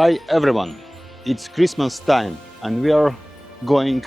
Hi everyone, it's Christmas time and we are going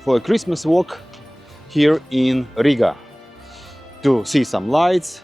for a Christmas walk here in Riga to see some lights,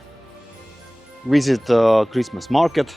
visit a Christmas market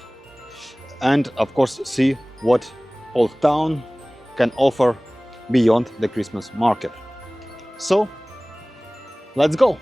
and of course see what Old Town can offer beyond the Christmas market. So let's go!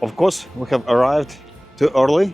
Of course, we have arrived too early,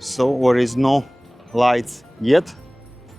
so there is no lights yet,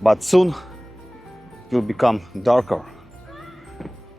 but soon it will become darker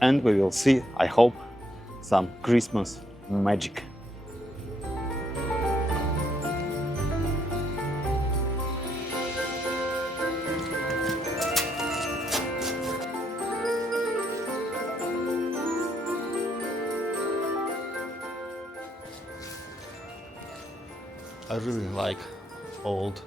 and we will see, I hope, some Christmas magic. I really like old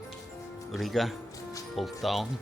Riga, Old Town,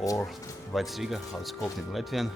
or White Riga, how it's called in Latvian.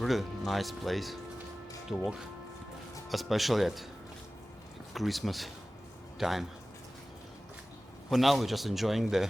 Really nice place to walk, especially at Christmas time. For now, we're just enjoying the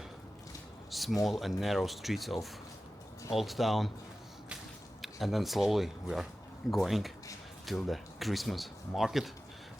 small and narrow streets of Old Town, and then slowly we are going till the Christmas market,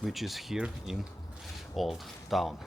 which is here in Old Town.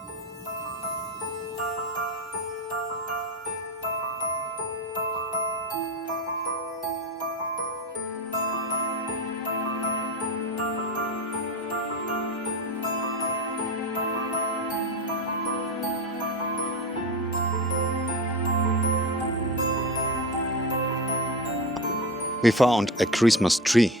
We found a Christmas tree.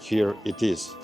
Here it is.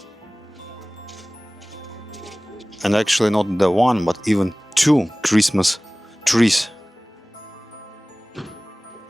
And actually not the one, but even two Christmas trees.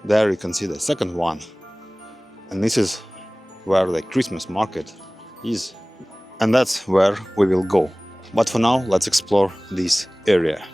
There you can see the second one. And this is where the Christmas market is. And that's where we will go. But for now, let's explore this area.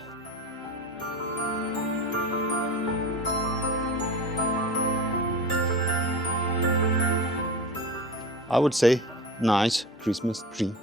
I would say nice Christmas tree.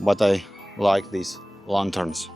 But I like these lanterns.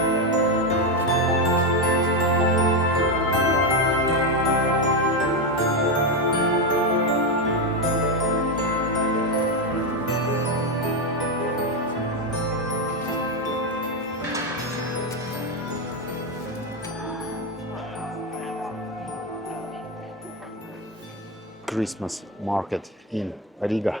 Christmas market in Riga.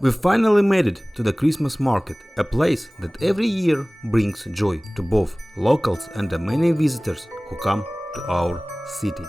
We finally made it to the Christmas market, a place that every year brings joy to both locals and the many visitors who come to our city.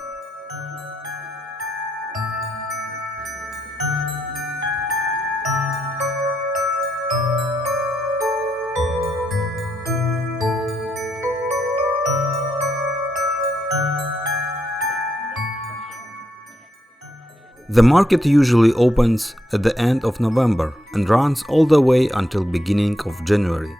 The market usually opens at the end of November and runs all the way until beginning of January.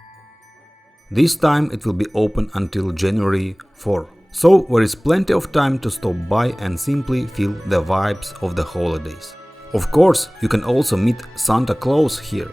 This time it will be open until January 4, so there is plenty of time to stop by and simply feel the vibes of the holidays. Of course, you can also meet Santa Claus here,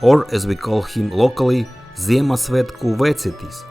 or as we call him locally, Ziemassvētku vecetis.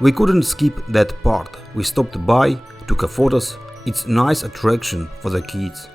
We couldn't skip that part. We stopped by, took a photos. It's a nice attraction for the kids.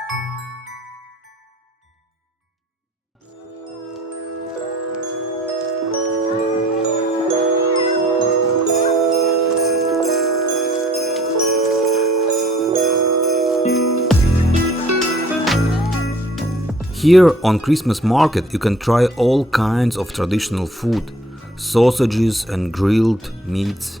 Here on Christmas market you can try all kinds of traditional food, sausages and grilled meats,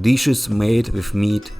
dishes made with meat,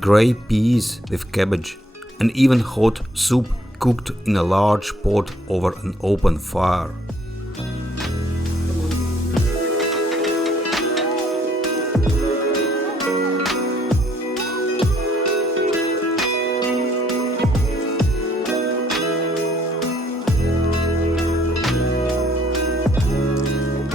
grey peas with cabbage, and even hot soup cooked in a large pot over an open fire.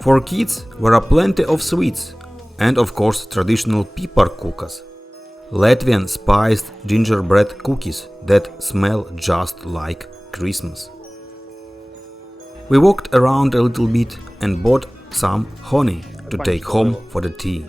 For kids there are plenty of sweets and of course traditional piparkūkas, Latvian spiced gingerbread cookies that smell just like Christmas. We walked around a little bit and bought some honey to take home for the tea.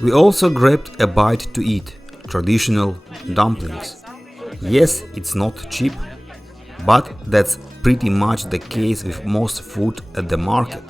We also grabbed a bite to eat, traditional dumplings. Yes, it's not cheap, but that's pretty much the case with most food at the market.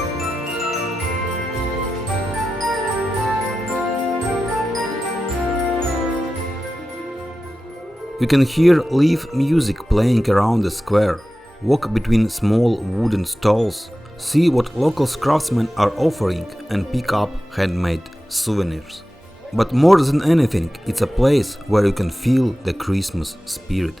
You can hear live music playing around the square, walk between small wooden stalls, see what local craftsmen are offering and pick up handmade souvenirs. But more than anything, it's a place where you can feel the Christmas spirit.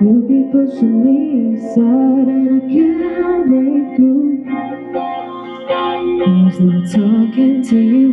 You keep pushing me aside and I can't break through. There's no talking to you.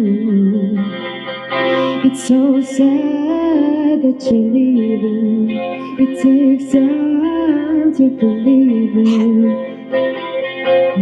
It's so sad that you're leaving. It takes time to believe it.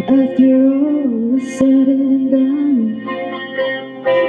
After all is said and done,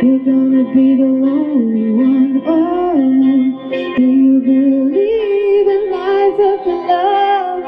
you're gonna be the lonely one. Oh, do you believe in life after love?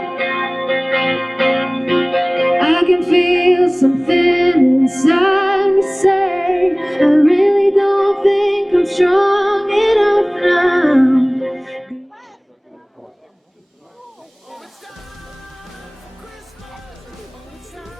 I can feel something inside me say, I really don't think I'm strong enough now.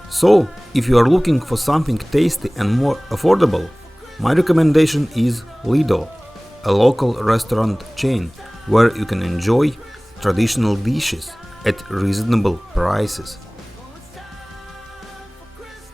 So, if you are looking for something tasty and more affordable, my recommendation is Lido, a local restaurant chain where you can enjoy traditional dishes at reasonable prices.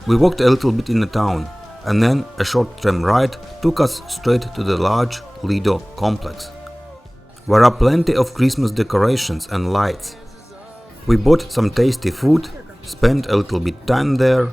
We walked a little bit in the town, and then a short tram ride took us straight to the large Lido complex. There are plenty of Christmas decorations and lights. We bought some tasty food, spent a little bit time there,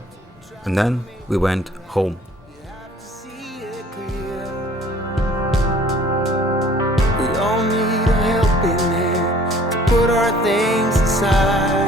and then we went home. We all need a helping hand to put our things aside.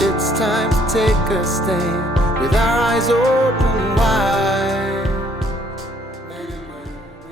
It's time to take a stand with our eyes open wide.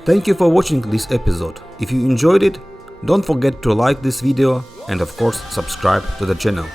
Thank you for watching this episode. If you enjoyed it, don't forget to like this video and of course subscribe to the channel.